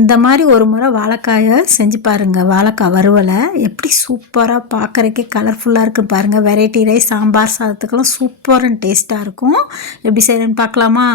இந்த மாதிரி ஒரு முறை வாழைக்காயை செஞ்சு பாருங்கள். வாழைக்காய் வறுவலை எப்படி சூப்பராக பார்க்குறக்கே கலர்ஃபுல்லாக இருக்குது பாருங்கள். வெரைட்டி ரைஸ், சாம்பார் சாதத்துக்கெல்லாம் சூப்பர் அண்ட் டேஸ்ட்டாக இருக்கும். எப்படி செய்கிறேன்னு பார்க்கலாமா?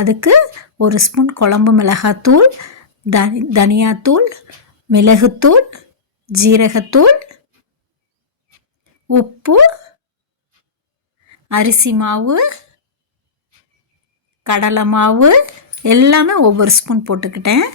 அதுக்கு 1 ஸ்பூன் குழம்பு மிளகாத்தூள், தனியாத்தூள், மிளகுத்தூள், ஜீரகத்தூள், உப்பு, அரிசி மாவு, கடலை மாவு எல்லாமே ஒவ்வொரு ஸ்பூன் போட்டுக்கிட்டேன்.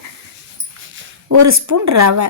1 ஸ்பூன் ரவை.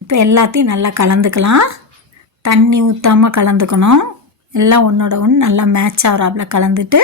இப்போ எல்லாத்தையும் நல்லா கலந்துக்கலாம். தண்ணி ஊற்றாமல் கலந்துக்கணும். எல்லாம் ஒன்றோட ஒன்று நல்லா மேட்ச் ஆகிறாப்புல கலந்துட்டு,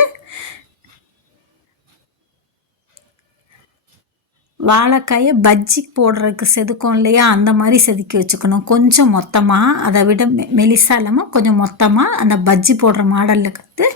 வாழைக்காயை பஜ்ஜி போடுறதுக்கு செதுக்கும் இல்லையா, அந்த மாதிரி செதுக்கி வச்சுக்கணும். கொஞ்சம் மொத்தமாக, அதை விட மெலிசாக இல்லாமல் கொஞ்சம் மொத்தமாக அந்த பஜ்ஜி போடுற மாடலில் கற்று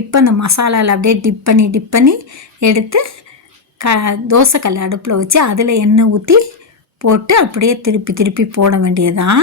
இப்போ அந்த மசாலாவில் அப்படியே டிப் பண்ணி எடுத்து தோசைக்கல் அடுப்பில் வச்சு அதில் எண்ணெய் ஊற்றி போட்டு அப்படியே திருப்பி போட வேண்டியதான்.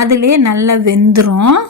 அதிலே நல்லா வெந்துடும்.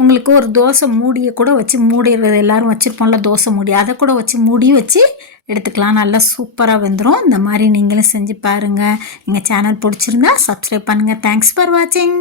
உங்களுக்கு ஒரு தோசை மூடியை கூட வச்சு மூடிடுறது, எல்லோரும் வச்சுருப்போம்ல தோசை மூடி, அதை கூட வச்சு மூடி வச்சு எடுத்துக்கலாம். நல்லா சூப்பராக வெந்துடும். இந்த மாதிரி நீங்களும் செஞ்சு பாருங்கள். எங்கள் சேனல் பிடிச்சிருந்தா சப்ஸ்கிரைப் பண்ணுங்கள். தேங்க்ஸ் ஃபார் வாட்சிங்.